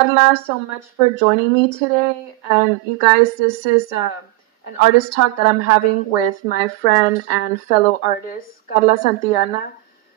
Carla, so much for joining me today. And you guys, this is an artist talk that I'm having with my friend and fellow artist, Carla Santillana.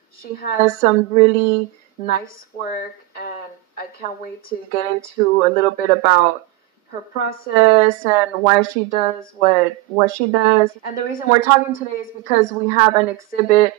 She has some really nice work, and I can't wait to get into a little bit about her process and why she does what she does. And the reason we're talking today is because we have an exhibit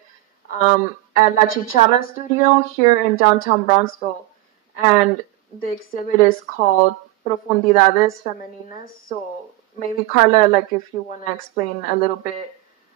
at La Chicharra Studio here in downtown Brownsville. And the exhibit is called Profundidades Femeninas. So maybe Carla, like if you want to explain a little bit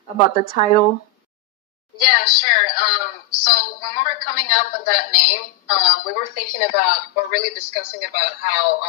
about the title. Yeah, sure. So when we were coming up with that name, we were thinking about, or really discussing about how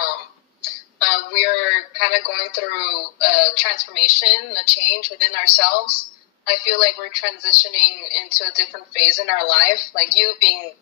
we're kind of going through a transformation, a change within ourselves. I feel like we're transitioning into a different phase in our life. Like you being,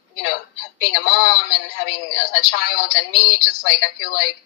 being a mom and having a child, and me, just like I feel like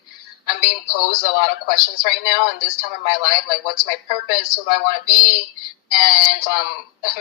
I'm being posed a lot of questions right now in this time of my life. Like, what's my purpose? Who do I want to be? And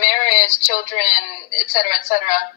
marriage, children, et cetera, et cetera.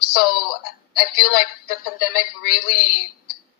So I feel like the pandemic really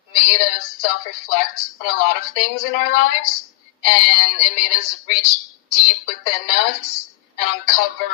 made us self-reflect on a lot of things in our lives, and it made us reach deep within us and uncover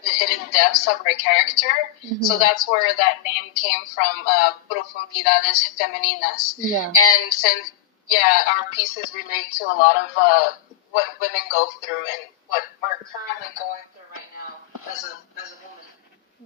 the hidden depths of our character. Mm-hmm. So that's where that name came from, Profundidades Femeninas. Yeah. And since, our pieces relate to a lot of what women go through and what we're currently going through right now as a woman.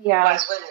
Yeah. As women.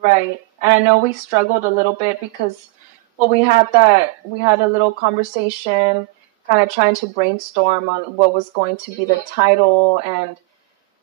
Right. And I know we struggled a little bit because, we had a little conversation kind of trying to brainstorm on what was going to be the title, and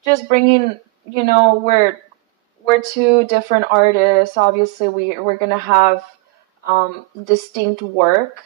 just bringing, we're two different artists. Obviously, we're going to have distinct work,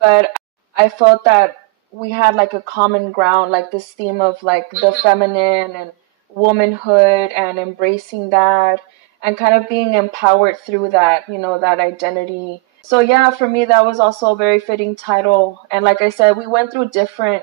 but I felt that we had like a common ground, like this theme of like the feminine and womanhood and embracing that and kind of being empowered through that, that identity. So yeah, for me, that was also a very fitting title. And like I said, we went through different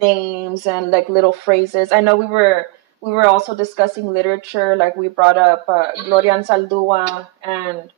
names and like little phrases. I know we were also discussing literature. Like we brought up Gloria Anzaldúa and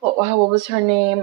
what was her name?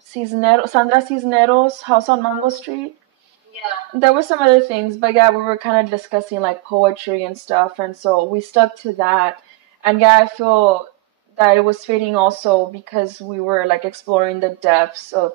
Sandra Cisneros' House on Mango Street. Yeah. There were some other things, but yeah, we were kind of discussing like poetry and stuff. And so we stuck to that. And yeah, I feel that it was fitting also because we were like exploring the depths of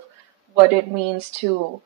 what it means to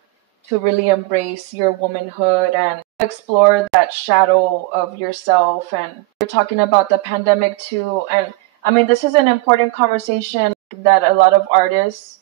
really embrace your womanhood and explore that shadow of yourself. And we're talking about the pandemic too. And I mean, this is an important conversation that a lot of artists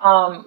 are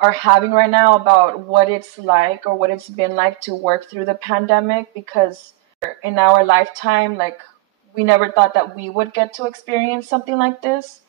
having right now about what it's like or what it's been like to work through the pandemic, because in our lifetime, like, we never thought that we would get to experience something like this.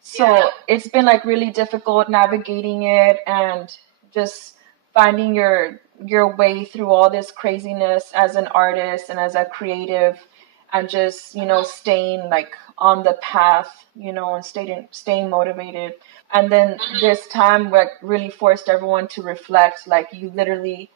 So It's been like really difficult navigating it and just finding your way through all this craziness as an artist and as a creative, and just, staying like on the path, and staying motivated. And then this time like really forced everyone to reflect. Like you literally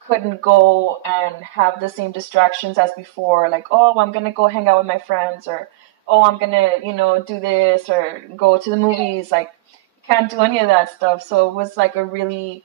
couldn't go and have the same distractions as before, like, oh, I'm gonna go hang out with my friends, or oh, I'm gonna do this or go to the movies. Like you can't do any of that stuff. So it was like a really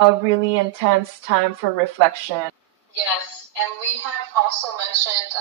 intense time for reflection. Yes, and we have also mentioned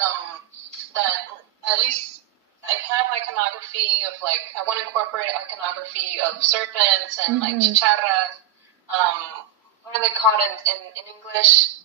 that at least I have iconography of like, I want to incorporate iconography of serpents and like chicharras. What are they called in English?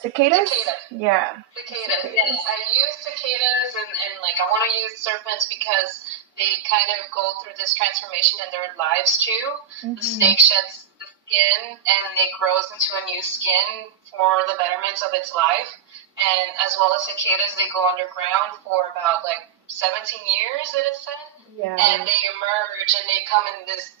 Cicadas? Cicadas. Yeah. Cicadas. Yes. I use cicadas and like I want to use serpents because they kind of go through this transformation in their lives too. The snake sheds the skin and it grows into a new skin for the betterment of its life. And as well as cicadas, they go underground for about like 17 years, it is said. Yeah. And they emerge and they come in this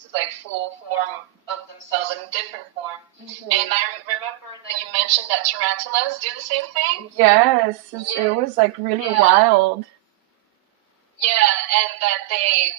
like full form of themselves, in different form. And I remember that you mentioned that tarantulas do the same thing. Yes, it was like really wild. Yeah, and that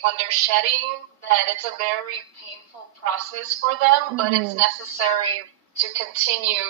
when they're shedding, that it's a very painful process for them, but it's necessary to continue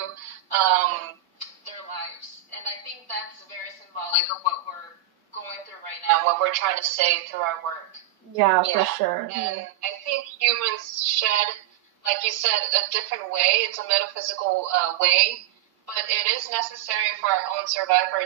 their lives. And I think that's very symbolic of what we're going through right now, what we're trying to say through our work. Yeah, for Yeah. sure. And I think humans shed, like you said, a different way. It's a metaphysical way, but it is necessary for our own survival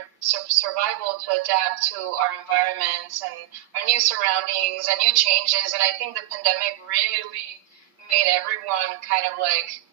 to adapt to our environments and our new surroundings and new changes. And I think the pandemic really made everyone kind of like,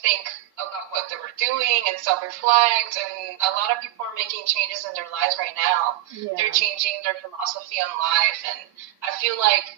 think about what they were doing and self-reflect. And a lot of people are making changes in their lives right now. Yeah. They're changing their philosophy on life. And I feel like,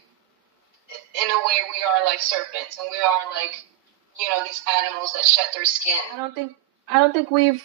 in a way, we are like serpents, and we are like, these animals that shed their skin. I don't think we've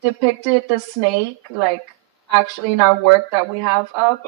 depicted the snake like actually in our work that we have up.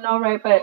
No, right? But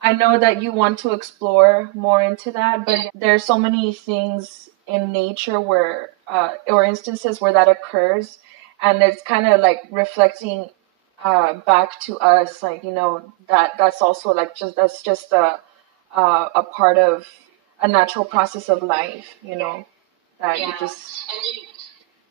I know that you want to explore more into that. But there's so many things in nature where, or instances where that occurs, and it's kind of like reflecting back to us, like that's also like that's just a part of a natural process of life, that you just.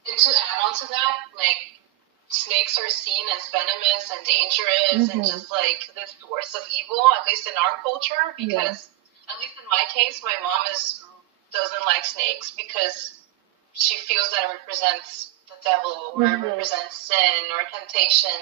And to add on to that, like, snakes are seen as venomous and dangerous and just like the source of evil, at least in our culture, because at least in my case, my mom doesn't like snakes because she feels that it represents the devil or it represents sin or temptation.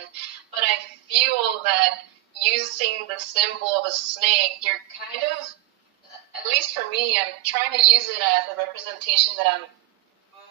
But I feel that using the symbol of a snake, you're kind of, at least for me, I'm trying to use it as a representation that I'm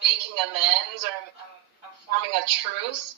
making amends, or I'm forming a truce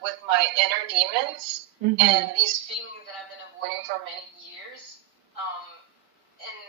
with my inner demons and these feelings that I've been avoiding for many years. And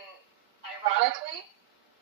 ironically,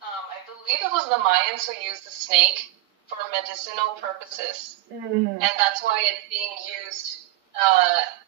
I believe it was the Mayans who used the snake for medicinal purposes. And that's why it's being used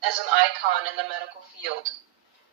as an icon in the medical field.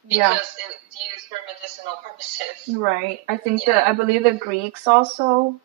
Because it's used for medicinal purposes. Right. I think I believe the Greeks also,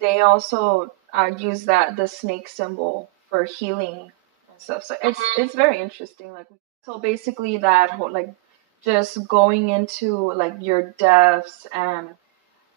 they also use the snake symbol for healing and stuff. So it's very interesting. Like, so basically that whole, like, just going into like your depths and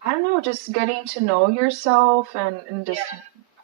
I don't know, just getting to know yourself and just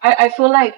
I feel like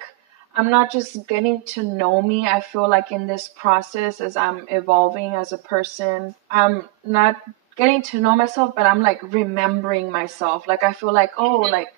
I'm not just getting to know me. I feel like in this process, as I'm evolving as a person, I'm not getting to know myself, but I'm like remembering myself. Like, I feel like, like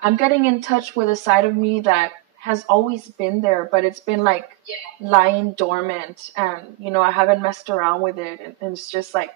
I'm getting in touch with a side of me that has always been there, but it's been like lying dormant, and I haven't messed around with it, and it's just like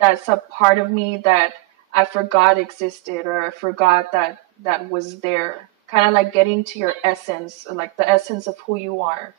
that's a part of me that I forgot existed, or I forgot that was there. Kind of like getting to your essence, like the essence of who you are.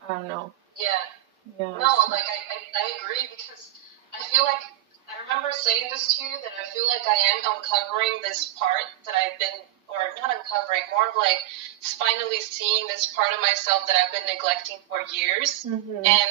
I don't know. Yeah. No, like I agree, because I feel like I remember saying this to you, that I feel like I am uncovering this part that I've been, or not uncovering, more of like finally seeing this part of myself that I've been neglecting for years. And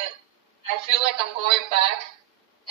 I feel like I'm going back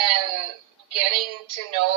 and getting to know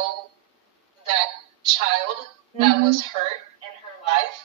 that child that was hurt in her life.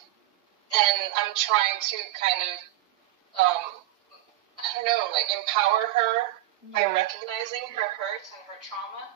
And I'm trying to kind of, I don't know, like empower her by recognizing her hurts and her trauma.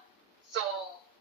So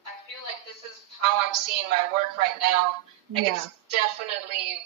I feel like this is how I'm seeing my work right now. Like it's definitely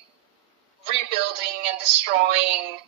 rebuilding and destroying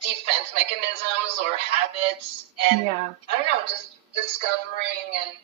defense mechanisms or habits. And I don't know, just discovering and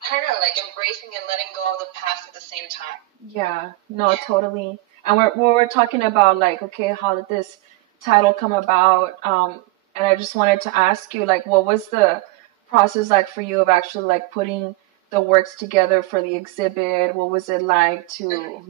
I don't know, like embracing and letting go of the past at the same time. Yeah, no, totally. And we're talking about like, okay, how did this title come about? And I just wanted to ask you, like, what was the process like for you of actually like putting the works together for the exhibit? What was it like to,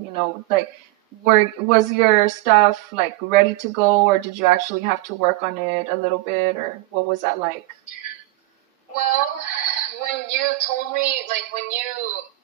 like, was your stuff like ready to go, or did you actually have to work on it a little bit, or what was that like? Well, when you told me, like when you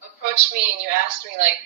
approached me and you asked me, like,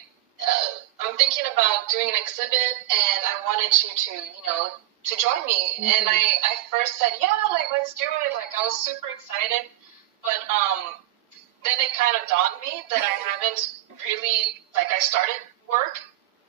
I'm thinking about doing an exhibit and I wanted you to join me. And I first said, yeah, like, let's do it. Like, I was super excited. But then it kind of dawned me that I haven't really, like, I started work,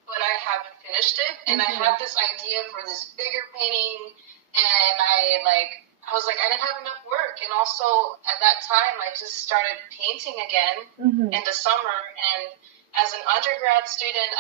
but I haven't finished it. And I had this idea for this bigger painting, and I was like, I didn't have enough work. And also at that time, I just started painting again in the summer. And as an undergrad student,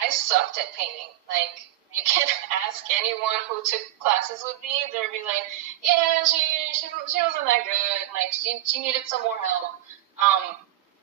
I sucked at painting. Like, you can ask anyone who took classes with me. They'll be like, yeah, she wasn't that good. Like, she needed some more help.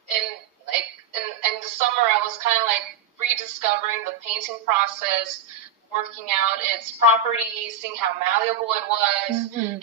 And like in the summer, I was kind of like rediscovering the painting process, working out its properties, seeing how malleable it was, and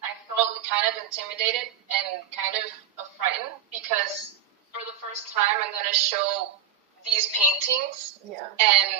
I felt kind of intimidated and kind of frightened because for the first time I'm going to show these paintings, and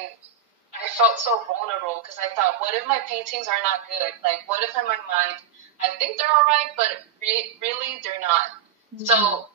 I felt so vulnerable because I thought, what if my paintings are not good? Like, what if in my mind I think they're all right, but really they're not? So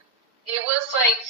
it was like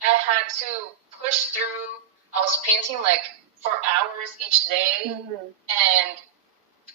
I had to push through. I was painting like for hours each day, and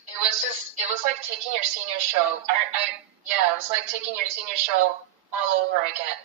it was like taking your senior show. It was like taking your senior show all over again.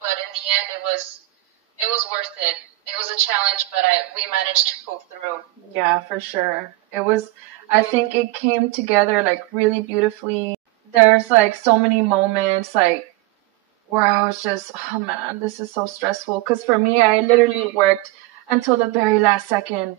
But in the end, it was worth it. It was a challenge, but we managed to pull through. Yeah, for sure. It was. I think it came together like really beautifully. There's like so many moments like where I was just, oh man, this is so stressful. Because for me, I literally worked until the very last second.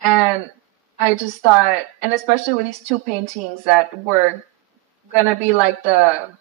And I just thought, and especially with these two paintings that were going to be like the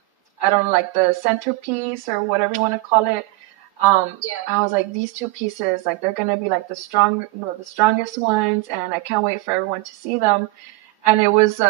centerpiece or whatever you want to call it. I was like, these two pieces, like they're going to be like the strongest ones. And I can't wait for everyone to see them. And it was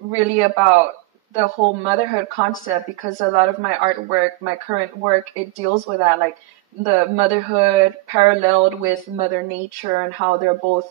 really about the whole motherhood concept, because a lot of my artwork, my current work, it deals with that, like the motherhood paralleled with Mother Nature and how they're both,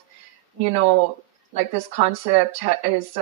like this concept is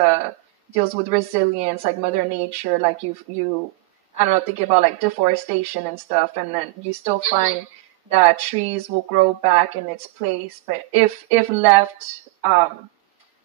deals with resilience, like Mother Nature, like you I don't know, thinking about like deforestation and stuff, and then you still find that trees will grow back in its place, but if left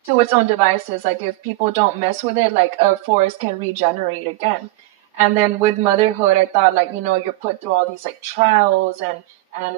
to its own devices, like if people don't mess with it, like a forest can regenerate again. And then with motherhood, I thought like, you're put through all these like trials and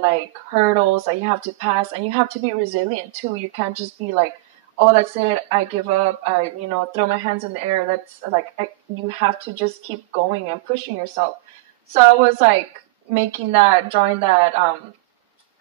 like hurdles that you have to pass, and you have to be resilient too. You can't just be like, oh, that's it, I give up, I throw my hands in the air. That's like, you have to just keep going and pushing yourself. So I was like drawing that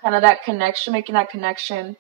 kind of that connection, making that connection.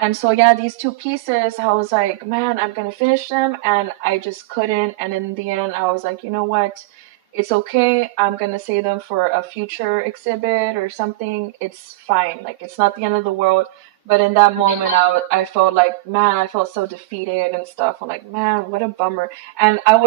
And so, these two pieces, I was like, man, I'm going to finish them. And I just couldn't. And in the end, I was like, you know what? It's okay. I'm going to save them for a future exhibit or something. It's fine. Like, it's not the end of the world. But in that moment, I felt like, man, I felt so defeated and stuff. I'm like, man, what a bummer. And I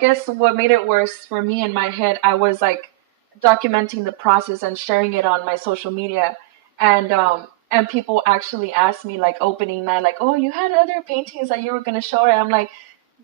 guess what made it worse for me in my head, I was like documenting the process and sharing it on my social media. And people actually asked me, like, opening night, like, oh, you had other paintings that you were going to show her. I'm like,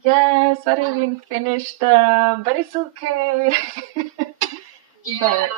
yes, I didn't even finish them, but it's okay. It looked,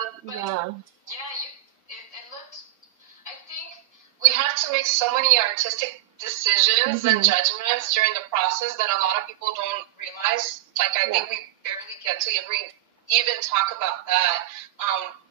I think we have to make so many artistic decisions and judgments during the process that a lot of people don't realize. Like, I think we barely get to even talk about that.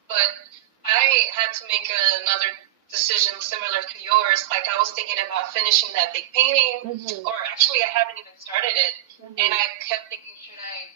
But I had to make another decision similar to yours. Like, I was thinking about finishing that big painting, or actually I haven't even started it, and I kept thinking,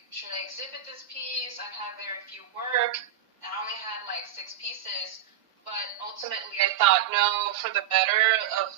should I exhibit this piece? I have very few work. I only had like 6 pieces, but ultimately I thought, no, for the better of,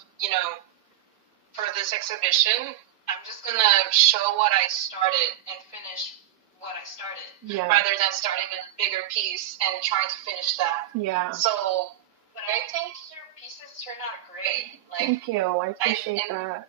for this exhibition, I'm just gonna show what I started and finish what I started, rather than starting a bigger piece and trying to finish that. So, but I think your pieces turned out great. Like, thank you. I appreciate that.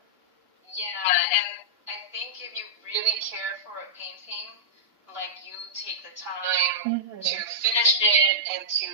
Yeah, and I think if you really care for a painting, like, you take the time to finish it and to,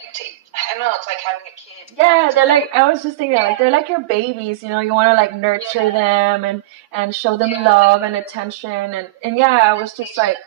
like, I don't know, it's like having a kid. Yeah, they're like, I was just thinking, like, they're like your babies, you want to, like, nurture them and show them love and attention. And I was just, like,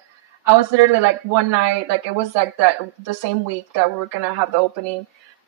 I was literally, like, one night, like, it was, like, the same week that we were going to have the opening.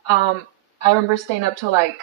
I remember staying up till like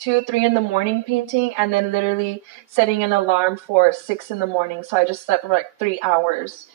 2, 3 in the morning painting, and then literally setting an alarm for 6 in the morning. So I just slept for like 3 hours.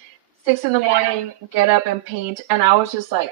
6 in the morning, get up and paint. And I was just like,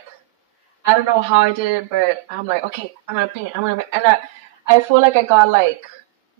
I don't know how I did it, but I'm like, okay, I'm going to paint. And I feel like I got like,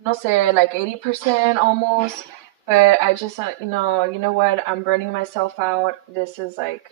no sé, like 80% almost. But I just, you know what? I'm burning myself out. This is like,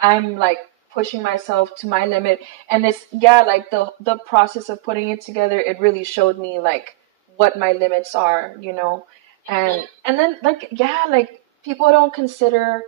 I'm like pushing myself to my limit. And it's, like the process of putting it together, it really showed me like what my limits are, you know. And then like, yeah, like people don't consider,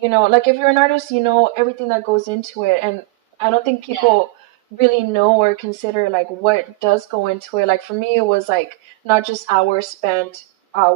you know, like if you're an artist, you know everything that goes into it. And I don't think people really know or consider like what does go into it. Like for me, it was like not just hours spent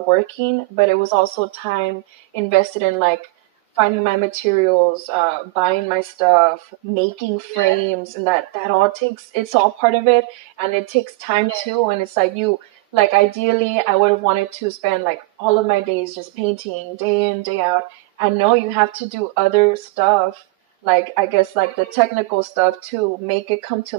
working, but it was also time invested in like finding my materials, buying my stuff, making frames, and that all takes, it's all part of it, and it takes time too. And it's like you, like ideally, I would have wanted to spend like all of my days just painting, day in, day out. I know you have to do other stuff, like I guess like the technical stuff to make it come to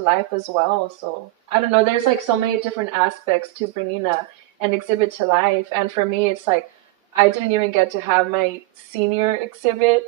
life as well. So I don't know. There's like so many different aspects to bringing an exhibit to life, and for me, it's like I didn't even get to have my senior exhibit.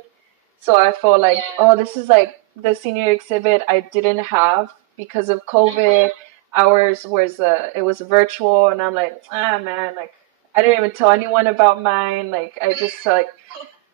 So I felt like, oh, this is like the senior exhibit I didn't have because of COVID. Ours was, it was virtual. And I'm like, man, like I didn't even tell anyone about mine. Like I just like,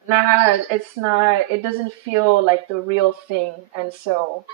nah, it's not, it doesn't feel like the real thing. And so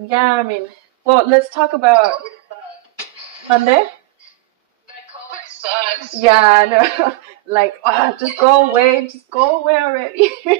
yeah, I mean, well, let's talk about Monday. Sucks. Yeah, no, like just go away already. I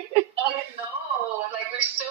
know, like we're still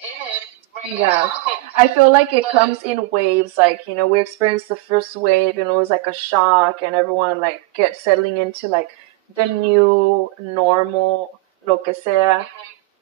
in it right Yeah, now. I feel like it comes in waves. Like, you know, we experienced the first wave, and it was like a shock, and everyone like get settling into like the new normal, lo que sea.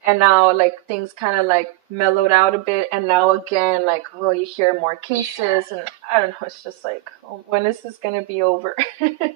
And now, like, things kind of, like, mellowed out a bit. And now, again, like, oh, you hear more cases. And I don't know. It's just like, oh, when is this going to be over? I know.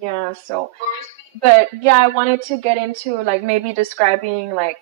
Yeah, so. But, yeah, I wanted to get into, like, maybe describing, like,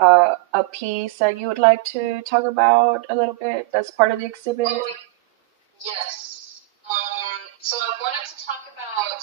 a piece that you would like to talk about a little bit that's part of the exhibit. Yes. So I wanted to talk about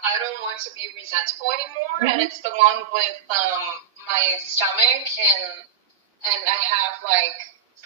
I Don't Want to Be Resentful Anymore, and it's the one with my stomach, and I have like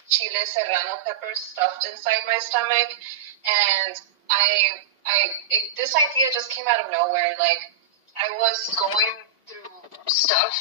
chile serrano peppers stuffed inside my stomach, and this idea just came out of nowhere. Like I was going through stuff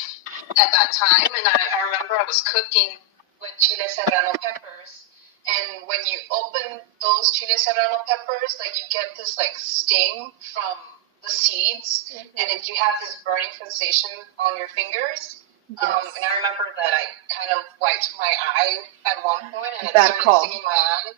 at that time, and I remember I was cooking with chile serrano peppers. And when you open those chile serrano peppers, like you get this like sting from the seeds, and if you have this burning sensation on your fingers. And I remember that I kind of wiped my eye at one point, and it started stinging my eye.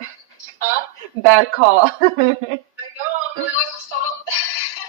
Huh? Bad call. I know, but it was so.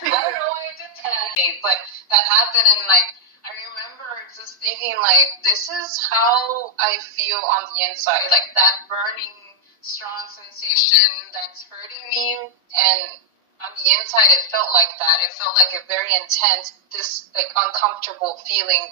I don't know why I did that, but that happened, and like I remember just thinking, like, this is how I feel on the inside, like that burning, strong sensation that's hurting me, and on the inside, it felt like that. It felt like a very intense, this like uncomfortable feeling,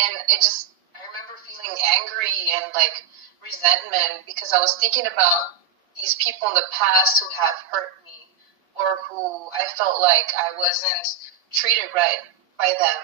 and I remember feeling angry and like resentment because I was thinking about these people in the past who have hurt me, or who I felt like I wasn't treated right by them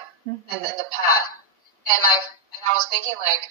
in the past. And I was thinking, like,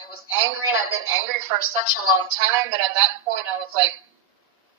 I was angry, and I've been angry for such a long time, but at that point I was like,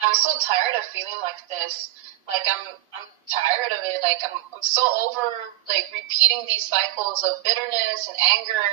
I'm so tired of feeling like this. Like I'm tired of it. Like I'm so over like repeating these cycles of bitterness and anger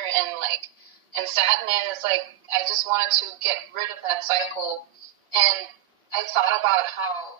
and sadness. Like I just wanted to get rid of that cycle. And I thought about how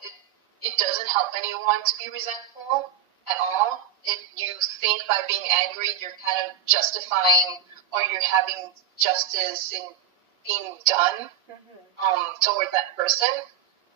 it doesn't help anyone to be resentful at all. You think by being angry, you're kind of justifying, or you're having justice in being done toward that person.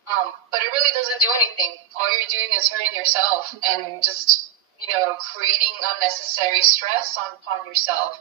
But it really doesn't do anything. All you're doing is hurting yourself and just, creating unnecessary stress upon yourself.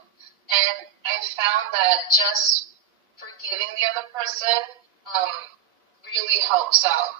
And I found that just forgiving the other person really helps out,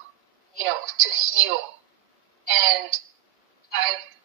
to heal. And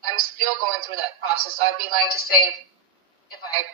I'm still going through that process. I'd be lying to say if I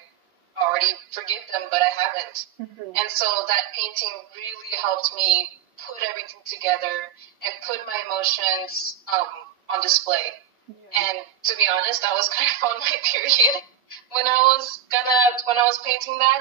already forgive them, but I haven't. And so that painting really helped me put everything together and put my emotions on display. And to be honest, I was kind of on my period when I was painting that.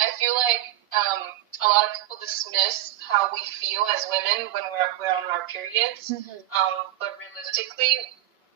I feel like a lot of people dismiss how we feel as women when we're on our periods. But realistically,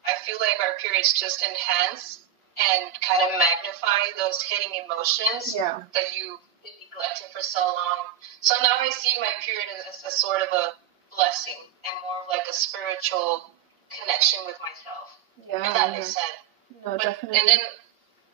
I feel like our periods just enhance and kind of magnify those hidden emotions that you've been neglecting for so long. So now I see my period as a sort of a blessing and more of like a spiritual connection with myself. Yeah. If that makes sense. No, definitely. And then,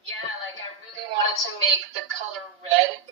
yeah, like I really wanted to make the color red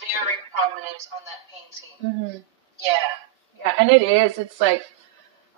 very prominent on that painting. Mm-hmm. Yeah. Yeah, and it is. It's like,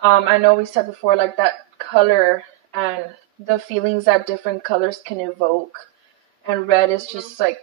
I know we said before, like that color and the feelings that different colors can evoke. And red is just like,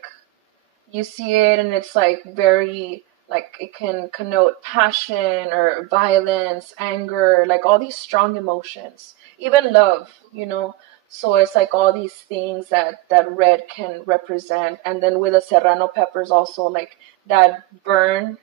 you see it and it's like very, like it can connote passion or violence, anger, like all these strong emotions, even love, you know. So it's like all these things that red can represent. And then with the serrano peppers also, like that burn,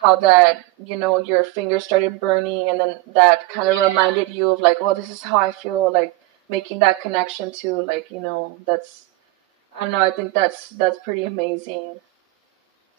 how that, you know, your fingers started burning, and then that kind of reminded you of like, oh, this is how I feel, like making that connection to, like, you know, that's, I don't know, I think that's pretty amazing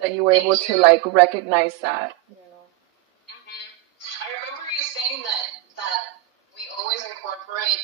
that you were able to like recognize that, you know. I remember you saying that we always incorporate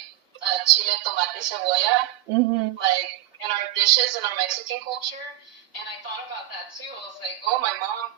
chile, tomate, cebolla, like in our dishes in our Mexican culture, and I thought about that too. I was like, oh, my mom,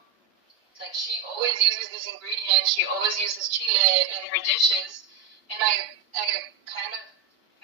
like she always uses this ingredient. She always uses chile in her dishes, and I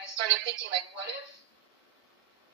started thinking, like, what if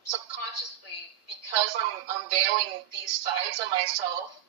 subconsciously, because I'm unveiling these sides of myself,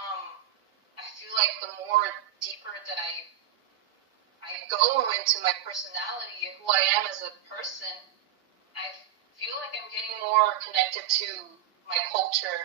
I feel like the more deeper that I go into my personality and who I am as a person, I feel like I'm getting more connected to my culture,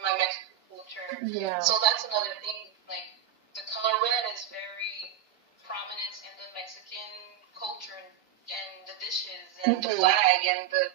my Mexican culture. Yeah. So that's another thing. Like the color red is very prominent in the Mexican culture and the dishes and the flag and the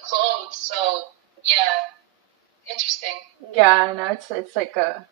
clothes. So yeah, interesting. Yeah, no, it's like a,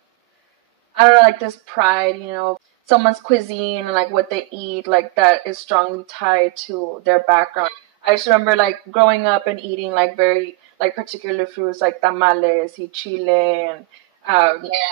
I don't know, like this pride, you know, someone's cuisine and like what they eat, like that is strongly tied to their background. I just remember like growing up and eating like very like particular foods like tamales y chile, and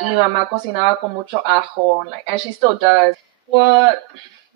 mi mamá cocinaba con mucho ajo, and she still does. Well,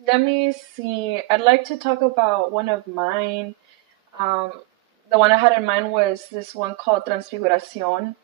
let me see. I'd like to talk about one of mine. The one I had in mind was this one called Transfiguracion,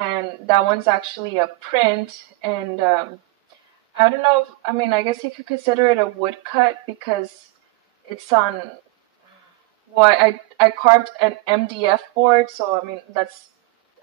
and that one's actually a print, and I don't know if, I mean, I guess you could consider it a woodcut because it's on, well, I carved an MDF board, so I mean, that's,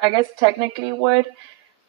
I guess, technically wood.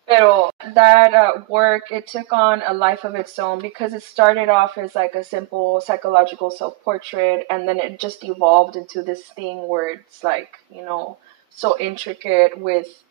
Pero that work, it took on a life of its own because it started off as like a simple psychological self-portrait, and then it just evolved into this thing where it's like, you know, so intricate with,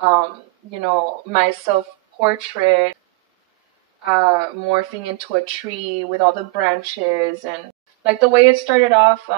you know, my self-portrait morphing into a tree with all the branches, and like the way it started off,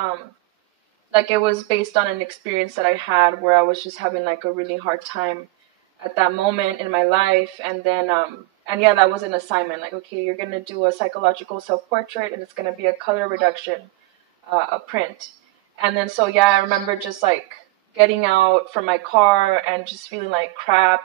like it was based on an experience that I had where I was just having like a really hard time at that moment in my life. And then, and yeah, that was an assignment. Like, okay, you're going to do a psychological self-portrait and it's going to be a color reduction, a print. And then, so yeah, I remember just like getting out from my car and just feeling like crap.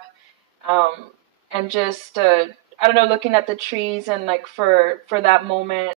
And just, I don't know, looking at the trees, and like for that moment,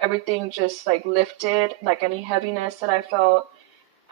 everything just like lifted, like any heaviness that I felt.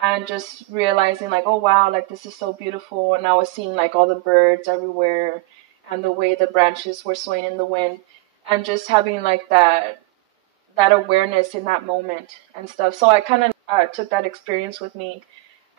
And just realizing like, oh wow, like this is so beautiful. And I was seeing like all the birds everywhere and the way the branches were swaying in the wind, and just having like that awareness in that moment and stuff. So I kind of took that experience with me,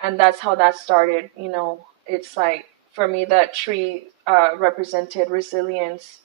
and that's how that started. You know, it's like for me that tree represented resilience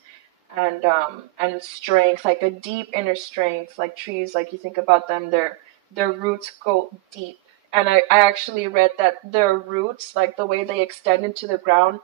and strength, like a deep inner strength. Like trees, like you think about them, their roots go deep. And I actually read that their roots, like the way they extend into the ground,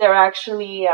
they're actually,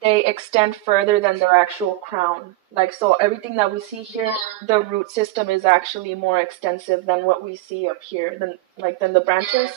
they extend further than their actual crown. Like, so everything that we see here, the root system is actually more extensive than what we see up here, than the branches.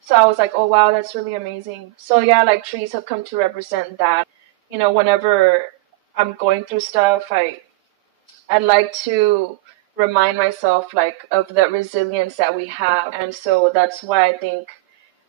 So I was like, oh wow, that's really amazing. So yeah, like trees have come to represent that. You know, whenever I'm going through stuff, I'd like to remind myself like of the resilience that we have. And so that's why I think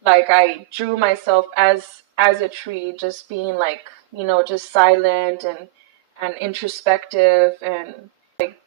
like I drew myself as a tree, just being like, you know, just silent and introspective, and like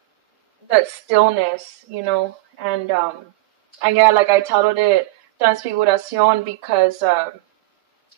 that stillness, you know. And yeah, like I titled it Transfiguracion because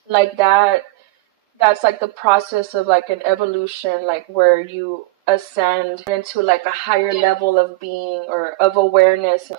like that that's like the process of like an evolution, like where you ascend into like a higher level of being or of awareness.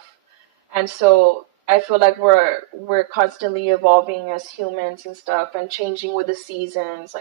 And so I feel like we're constantly evolving as humans and stuff, and changing with the seasons.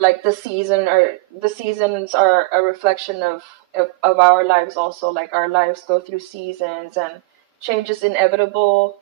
Like the seasons are a reflection of our lives also. Like our lives go through seasons, and change is inevitable.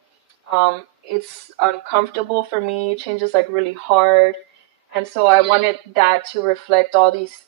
It's uncomfortable for me. Change is like really hard. And so I wanted that to reflect all these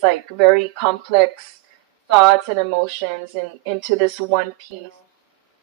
like very complex thoughts and emotions into this one piece.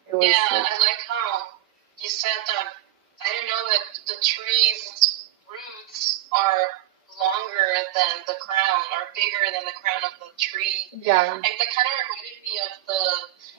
I like how you said that. I didn't know that the tree's roots are longer than the crown, or bigger than the crown of the tree. Yeah. Like that kind of reminded me of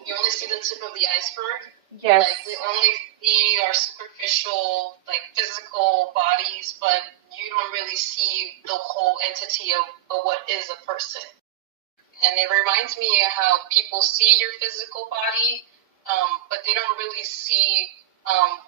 you only see the tip of the iceberg. Yes. Like we only see our superficial, like physical bodies, but you don't really see the whole entity of what is a person. And it reminds me of how people see your physical body, but they don't really see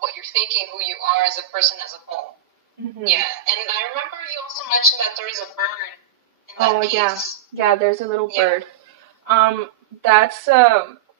what you're thinking, who you are as a person as a whole. Mm-hmm. Yeah, and I remember you also mentioned that there is a bird in that piece. Yeah, there's a little bird.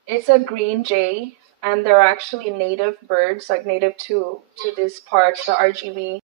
It's a green jay, and they're actually native birds, like native to these parts, the RGV.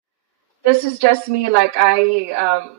This is just me, like I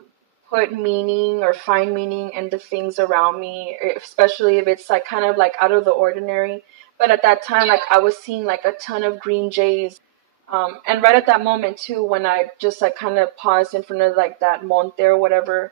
put meaning or find meaning in the things around me, especially if it's like kind of like out of the ordinary. But at that time, like I was seeing like a ton of green jays. And right at that moment too, when I just like kind of paused in front of like that monte or whatever,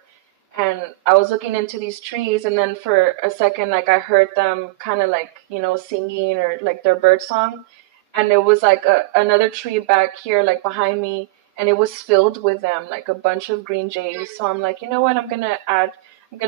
and I was looking into these trees, and then for a second, like I heard them kind of like, singing or like their bird song. And it was like another tree back here, like behind me, and it was filled with them, like a bunch of green jays. So I'm like, you know what, I'm going to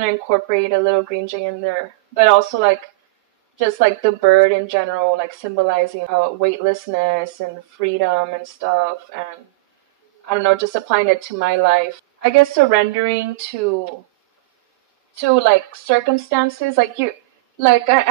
incorporate a little green jay in there, but also like, just like the bird in general, like symbolizing weightlessness and freedom and stuff. And I don't know, just applying it to my life. I guess surrendering to like circumstances. I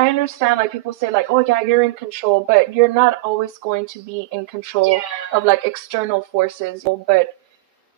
understand, like people say like, oh yeah, you're in control, but you're not always going to be in control of like external forces. But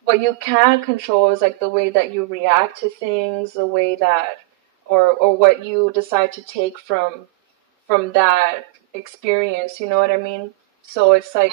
what you can control is like the way that you react to things, the way that, or what you decide to take from that experience, you know what I mean? So it's like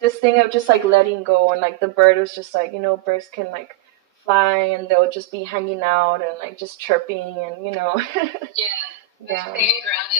this thing of just like letting go, and like the bird was just like, birds can like fly, and they'll just be hanging out and like just chirping, and staying grounded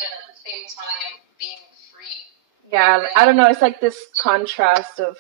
and at the same time being free. Yeah, I don't know, it's like this contrast of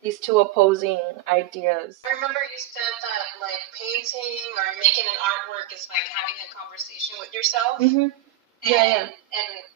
these two opposing ideas. I remember you said that like painting or making an artwork is like having a conversation with yourself. Mm-hmm. And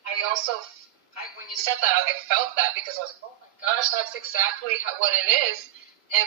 I also, when you said that, I felt that, because I was like, oh my gosh, that's exactly what it is. And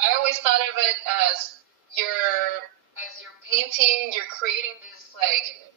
I always thought of it as you're painting, you're creating this like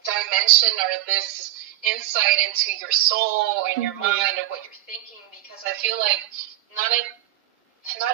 dimension or this insight into your soul and your mind of what you're thinking, because I feel like not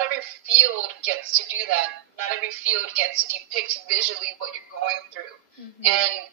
every field gets to do that. Not every field gets to depict visually what you're going through. Mm-hmm. And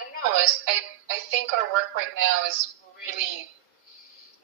I don't know, I think our work right now is really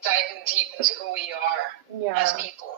diving deep into who we are as people.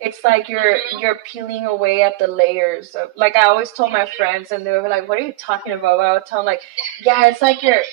It's like you're peeling away at the layers of, like I always told my friends, and they were like, what are you talking about? I would tell them like, yeah, it's like you're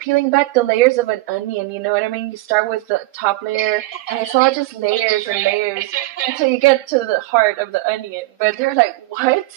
peeling back the layers of an onion, you know what I mean? You start with the top layer, and it's all just layers and layers until you get to the heart of the onion. But they're like, what?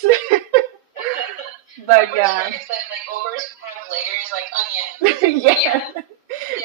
But yeah. It's like ogres have layers like onions.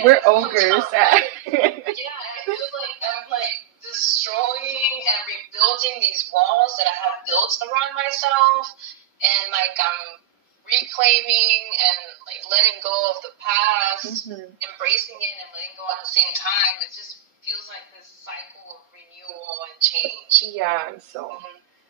We're ogres. I feel like I'm like destroying and rebuilding these walls that I have built around myself, and like I'm reclaiming and like letting go of the past, embracing it and letting go at the same time. It just feels like this cycle of renewal and change. Yeah, so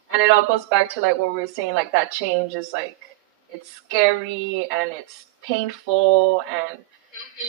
and it all goes back to like what we were saying, like that change is like, it's scary and it's painful and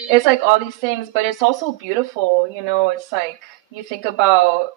it's like all these things, but it's also beautiful, it's like you think about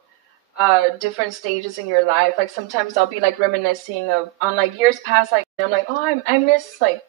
different stages in your life. Like sometimes I'll be like reminiscing on like years past, like I'm like, oh, I miss like,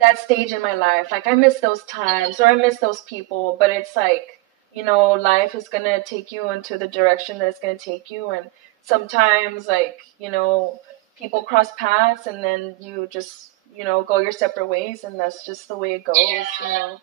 that stage in my life. Like I miss those times, or I miss those people, but it's like you know, life is going to take you into the direction that it's going to take you. And sometimes, like, you know, people cross paths and then you just, you know, go your separate ways, and that's just the way it goes, Yeah. you know.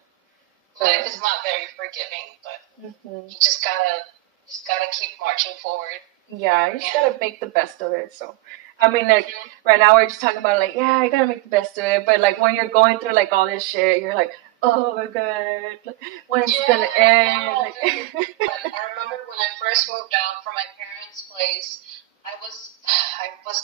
Life is not very forgiving, but you just gotta keep marching forward. Yeah, you just gotta make the best of it. So, I mean, like, right now we're just talking about, like, yeah, I gotta make the best of it. But, like, when you're going through, like, all this shit, you're like, oh my god, like, when's it gonna end? Like, I remember when I first moved out from my parents' place, I was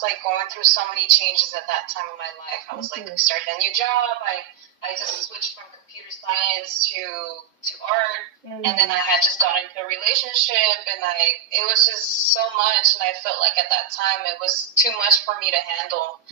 like going through so many changes at that time of my life. I was like, I started a new job. I just switched from computer science to art, and then I had just gotten into a relationship, and it was just so much, and I felt like at that time it was too much for me to handle.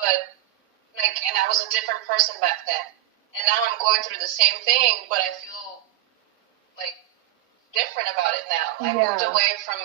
But like, and I was a different person back then, and now I'm going through the same thing, but I feel like different about it now. I moved away from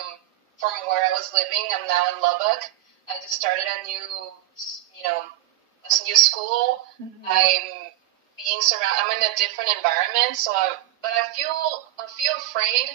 where I was living. I'm now in Lubbock. I just started a new school. I'm being surrounded. I'm in a different environment, but I feel afraid,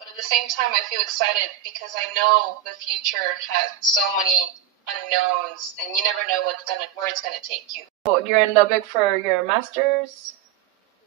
but at the same time I feel excited because I know the future has so many unknowns, and you never know where it's gonna take you. Oh, you're in Lubbock for your master's?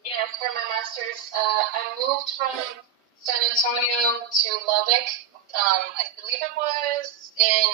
Yeah, for my master's. I moved from San Antonio to Lubbock. I believe it was in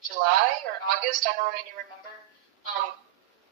July or August. I don't really remember.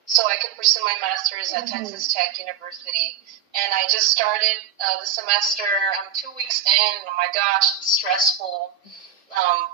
So I could pursue my master's at Texas Tech University. And I just started the semester. I'm 2 weeks in. Oh my gosh, it's stressful.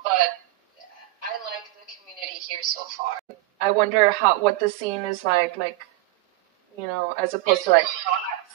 But I like the community here so far. I wonder what the scene is like, you know, as opposed to like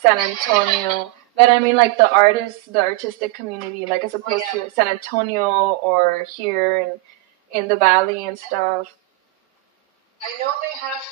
San Antonio. But I mean, like the artistic community, like as opposed to San Antonio or here in the valley and stuff. I know they have.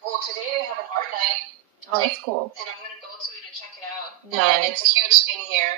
Well, today they have an art night. Oh, that's cool. And I'm going to go to it and check it out. Nice. And it's a huge thing here.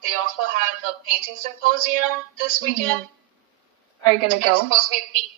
They also have a painting symposium this weekend. Are you going to go? It's supposed to be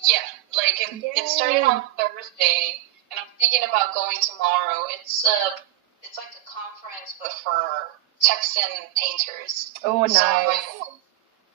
it started on Thursday, and I'm thinking about going tomorrow. It's like a conference, but for Texan painters. Oh, nice. So, like,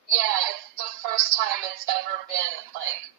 it's the first time it's ever been, like,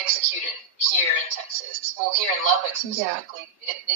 executed here in Texas. Well, here in Lubbock specifically. Yeah.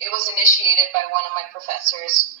It was initiated by one of my professors,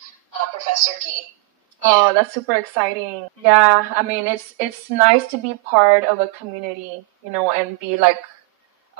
Professor Gee. Oh, that's super exciting. Yeah, I mean, it's nice to be part of a community, you know, and be like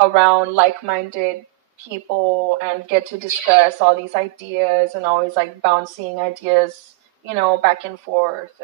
around like-minded people and get to discuss all these ideas and always like bouncing ideas, you know, back and forth.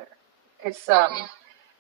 It's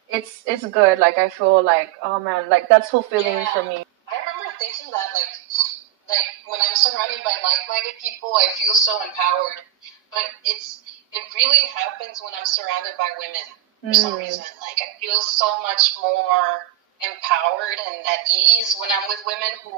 it's good. Like, I feel like, oh man, like that's fulfilling for me. I remember thinking that like when I'm surrounded by like-minded people, I feel so empowered. But it really happens when I'm surrounded by women for some reason. Like, I feel so much more empowered and at ease when I'm with women who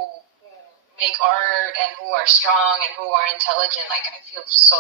make art and who are strong and who are intelligent. Like, I feel so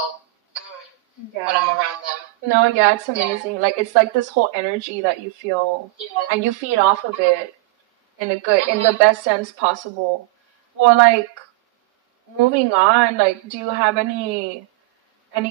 good when I'm around them. No, it's amazing. Yeah. Like, it's like this whole energy that you feel, and you feed off of it in the best sense possible. Well, like, moving on, like, do you have any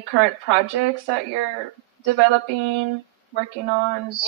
current projects that you're developing, working on? Yes.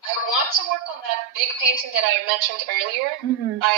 I want to work on that big painting that I mentioned earlier. I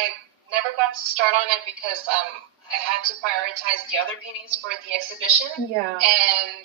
never got to start on it because I had to prioritize the other paintings for the exhibition. Yeah. And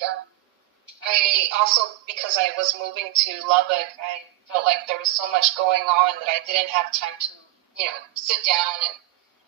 I also, because I was moving to Lubbock, I felt like there was so much going on that I didn't have time to, you know, sit down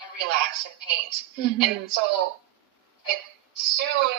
and relax and paint. And so soon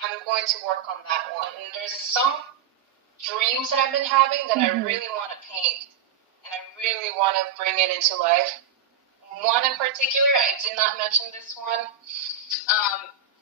I'm going to work on that one. And there's some dreams that I've been having that I really want to paint, and I really want to bring it into life. One in particular, I did not mention this one,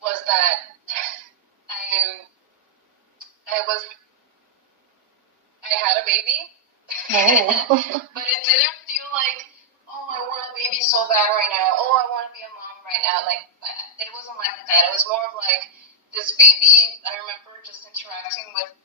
was that I had a baby, but it didn't feel like, oh, I want a baby so bad right now. Oh, I want to be a mom right now. Like, it wasn't like that. It was more of like this baby. I remember just interacting with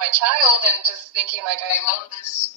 my child and just thinking like, I love this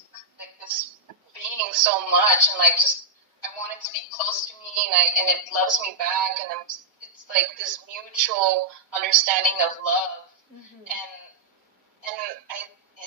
being so much, and like, just I want it to be close to me, and it loves me back, and it's like this mutual understanding of love. Mm-hmm. And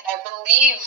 I believe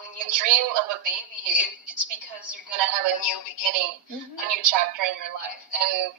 when you dream of a baby, it's because you're gonna have a new beginning, Mm-hmm. a new chapter in your life. And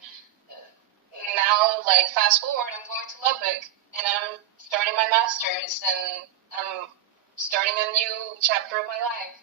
now, like, fast forward, I'm going to Lubbock, and I'm starting my master's, and I'm starting a new chapter of my life.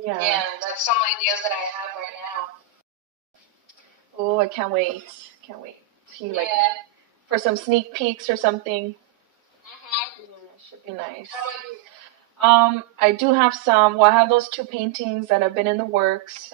Yeah. And that's some ideas that I have right now. Oh, I can't wait. Can't wait. See, like, for some sneak peeks or something. Mm-hmm. Yeah, it should be nice. How about you? I do have some. Well, I have those 2 paintings that have been in the works.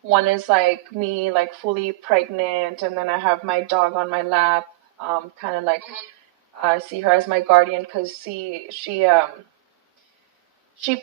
One is like me, like fully pregnant, and then I have my dog on my lap. Kind of like I see her as my guardian because she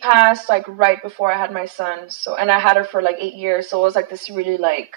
passed like right before I had my son. So, and I had her for like 8 years. So it was like this really like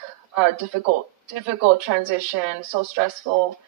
difficult transition, so stressful.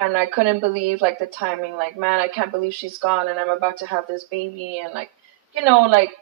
And I couldn't believe like the timing, like, man, I can't believe she's gone and I'm about to have this baby. And like, like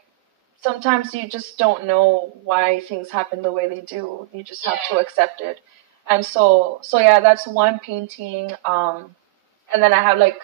sometimes you just don't know why things happen the way they do. You just have to accept it. And so yeah, that's one painting. And then I have like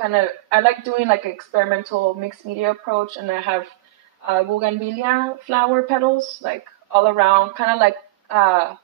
I like doing like an experimental mixed media approach, and I have bougainvillea flower petals like all around, kind of like I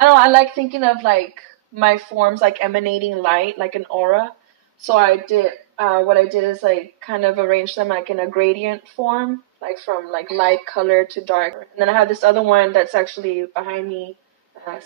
don't know, I like thinking of like my forms like emanating light, like an aura. So I did what I did is like kind of arrange them like in a gradient form, like from like light color to dark. And then I have this other one that's actually behind me,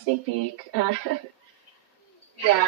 sneak peek. Yeah.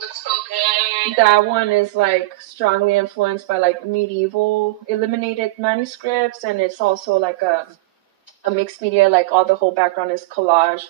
Looks so good. That one is like strongly influenced by like medieval illuminated manuscripts, and it's also like a mixed media, like all the whole background is collage,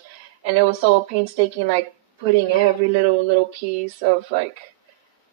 and it was so painstaking, like putting every little piece of like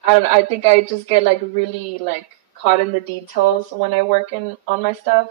I think I just get like really like caught in the details when I work on my stuff.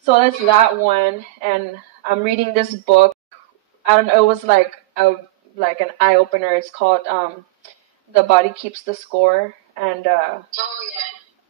So that's that one, and I'm reading this book. I don't know, it was like an eye opener. It's called The Body Keeps the Score, and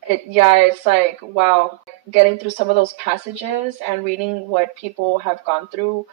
it's like, wow, getting through some of those passages and reading what people have gone through,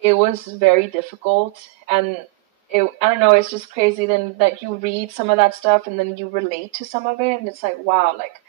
it was very difficult. And I don't know, it's just crazy then that you read some of that stuff and then you relate to some of it, and it's like, wow, like,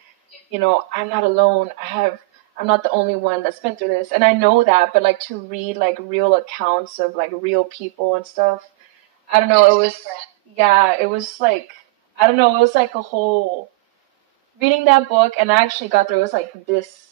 I'm not alone. I'm not the only one that's been through this. And I know that, but like to read like real accounts of like real people and stuff, I don't know, it was like, I don't know, it was like a whole, reading that book, and I actually got through, it was like this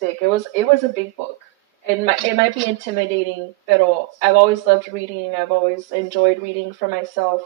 thick. It was a big book. It might be intimidating, but I've always loved reading. I've always enjoyed reading for myself.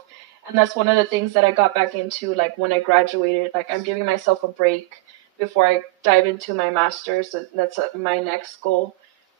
And that's one of the things that I got back into, like when I graduated. Like I'm giving myself a break before I dive into my master's. So that's my next goal.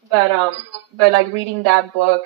But like reading that book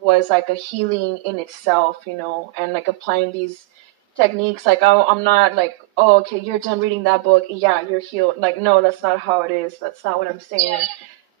was like a healing in itself, and like applying these techniques. Like I'm not like, oh, okay, you're done reading that book, yeah, you're healed. Like, no, that's not how it is. That's not what I'm saying.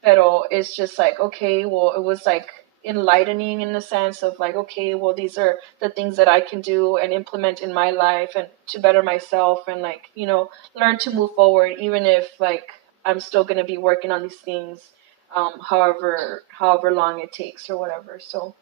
Pero it's just like, okay, well, it was like enlightening in the sense of like, okay, well, these are the things that I can do and implement in my life and to better myself and like, learn to move forward, even if like I'm still going to be working on these things, however long it takes or whatever. So,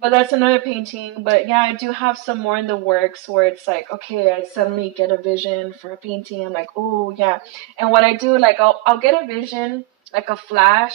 but that's another painting. But yeah, I do have some more in the works where it's like, okay, I suddenly get a vision for a painting. I'm like, oh yeah. And what I do, like I'll get a vision, like a flash.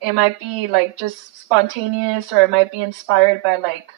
It might be like just spontaneous, or it might be inspired by like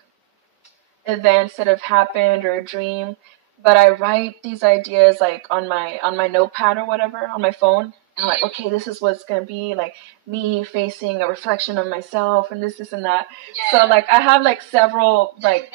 events that have happened or a dream. But I write these ideas like on my notepad or whatever on my phone. And I'm like, okay, this is what's going to be like me facing a reflection of myself and this and that. So like I have like several, like,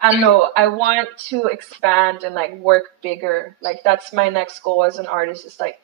I don't know, I want to expand and like work bigger. Like that's my next goal as an artist, is like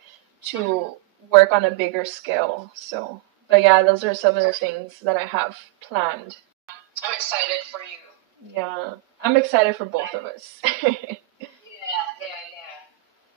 to work on a bigger scale. So, but yeah, those are some of the things that I have planned. I'm excited for you. Yeah, I'm excited for both of us.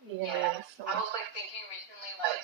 Yeah. So. I was like thinking recently, like,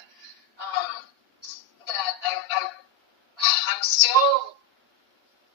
that I'm still,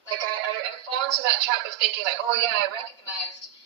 like, I fall into that trap of thinking like, oh yeah, I recognized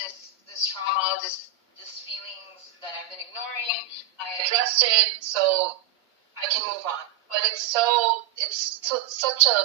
this trauma, this feelings that I've been ignoring. I addressed it, so I can move on. But it's such a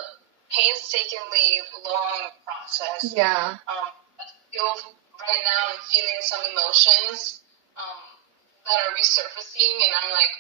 painstakingly long process. Yeah. I feel right now I'm feeling some emotions that are resurfacing, and I'm like,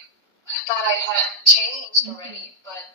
I thought I had changed already, but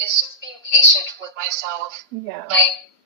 it's just being patient with myself. Yeah. Like,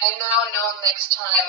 I now know next time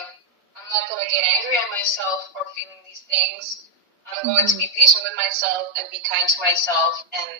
I'm not going to get angry at myself for feeling these things. I'm going to be patient with myself and be kind to myself and,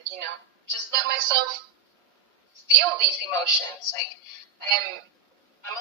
just let myself feel these emotions. Like, I'm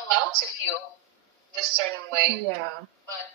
allowed to feel this certain way. Yeah. But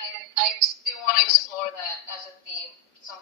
I still want to explore that as a theme some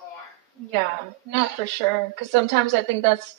more. Yeah, not for sure. Because sometimes I think that's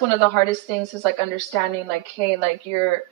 one of the hardest things is like understanding, like, hey, like you're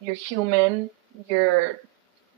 human. You're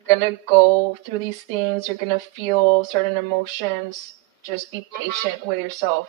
gonna go through these things. You're gonna feel certain emotions. Just be patient with yourself.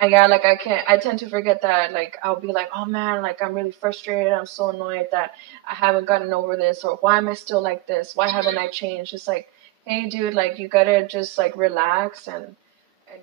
And yeah, like I tend to forget that. Like I'll be like, oh man, like I'm really frustrated. I'm so annoyed that I haven't gotten over this, or why am I still like this? Why haven't I changed? It's like, hey, dude, like you gotta just like relax, and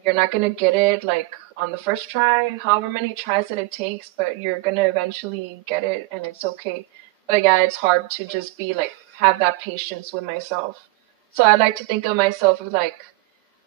you're not gonna get it like on the first try, however many tries that it takes, but you're gonna eventually get it, and it's okay. But yeah, it's hard to just be like have that patience with myself. So I like to think of myself as like,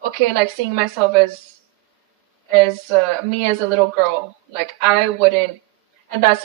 okay, like seeing myself as me as a little girl. Like I wouldn't, and that's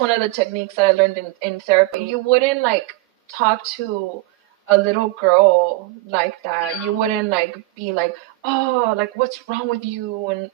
one of the techniques that I learned in therapy. You wouldn't like talk to a little girl like that. You wouldn't like be like, oh, like what's wrong with you, and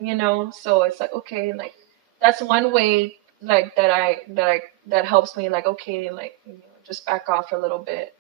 so it's like, okay, like that's one way like that helps me, like, okay, like just back off a little bit.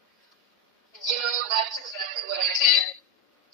That's exactly what I did.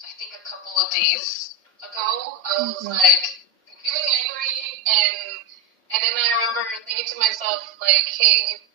I think a couple of days ago, I was like feeling angry, and then I remember thinking to myself, like, hey,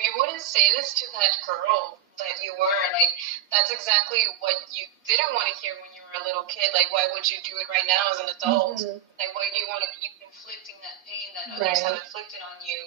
you wouldn't say this to that girl that you were. Like, that's exactly what you didn't want to hear when you were a little kid. Like, why would you do it right now as an adult? Like, why do you want to keep inflicting that pain that others have inflicted on you?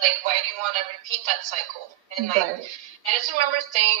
Like, why do you want to repeat that cycle? And like, I just remember saying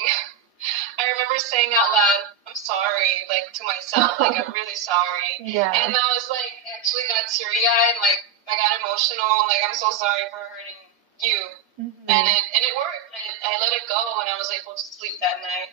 out loud, I'm sorry, like, to myself, like, I'm really sorry. Yeah. And I was, like, actually got teary-eyed, like, I got emotional, like, I'm so sorry for hurting you. And it worked. I let it go, and I was able to sleep that night.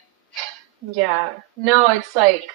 Yeah. No, it's like,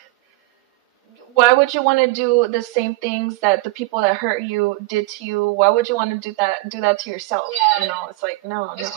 why would you want to do the same things that the people that hurt you did to you? Why would you want to do that to yourself? Yeah. It's like, no. It's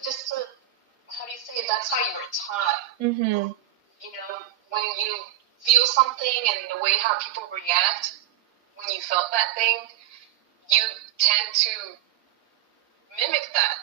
just how do you say it? That's how you were taught. When you feel something and the way how people react when you felt that thing, you tend to mimic that.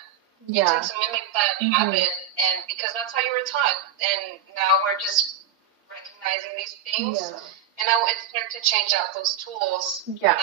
You tend to mimic that habit, and because that's how you were taught. And now we're just recognizing these things, and now it's time to change out those tools. How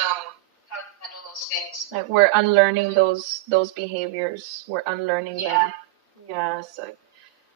to handle those things. Like we're unlearning those behaviors. We're unlearning them. Yeah. So,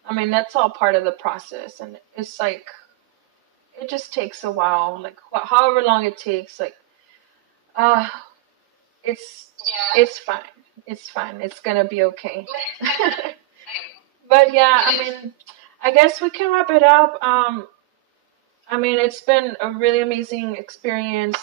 I mean, that's all part of the process, and it's like it just takes a while. Like however long it takes. Like, it's fine. It's fine. It's gonna be okay. But yeah, I mean, I guess we can wrap it up. I mean, it's been a really amazing experience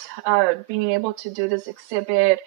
being able to do this exhibit.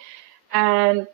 And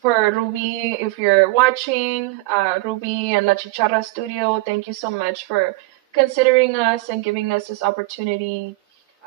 for Ruby, if you're watching, Ruby and La Chicharra Studio, thank you so much for considering us and giving us this opportunity.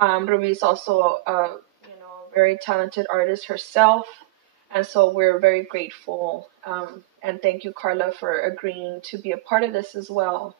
Ruby is also a very talented artist herself. And so we're very grateful. And thank you, Carla, for agreeing to be a part of this as well.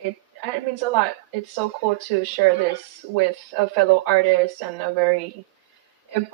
It means a lot. It's so cool to share this with a fellow artist and a very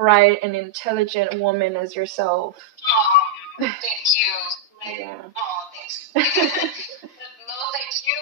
bright and intelligent woman as yourself. Oh, thank you. Thanks. No, thank you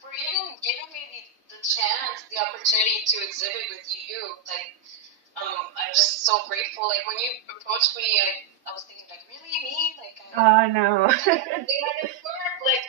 for even giving me the chance, the opportunity to exhibit with you. Like, I'm just so grateful. Like, when you approached me, I was thinking, like, really, me? Like, I know. Like,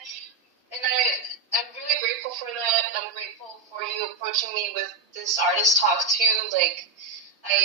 and I'm really grateful for that. I'm grateful for you approaching me with this artist talk, too. Like,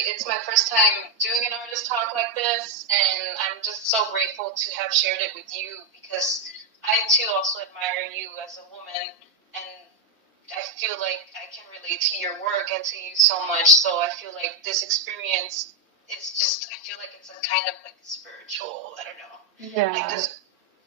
it's my first time doing an artist talk like this, and I'm just so grateful to have shared it with you, because I, too, also admire you as a woman, and I feel like I can relate to your work and to you so much. So I feel like this experience is just, I feel like it's a kind of like spiritual, I don't know. Yeah. Like this,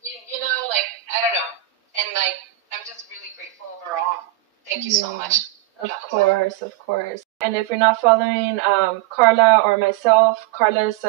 you know, like, I don't know. And like, I'm just really grateful overall. Thank you so much. Of course, of course. And if you're not following Carla or myself, Carla's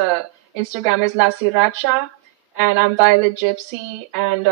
Instagram is La Sriracha, and I'm Violet Gypsy, and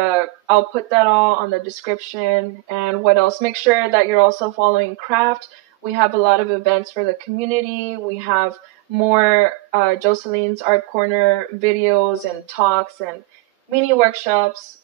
I'll put that all on the description. And what else? Make sure that you're also following Craft. We have a lot of events for the community. We have more Jocelyn's Art Corner videos and talks and mini workshops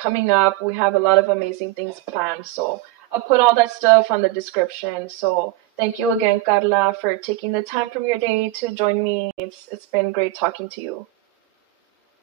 coming up. We have a lot of amazing things planned. So I'll put all that stuff on the description. So thank you again, Carla, for taking the time from your day to join me. It's been great talking to you.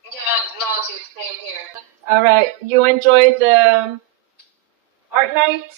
Yeah, no, dude, same here. All right. You enjoyed the art night?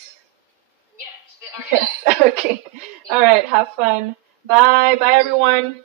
Yes, the art night. Okay. All right. Have fun. Bye. Bye, everyone.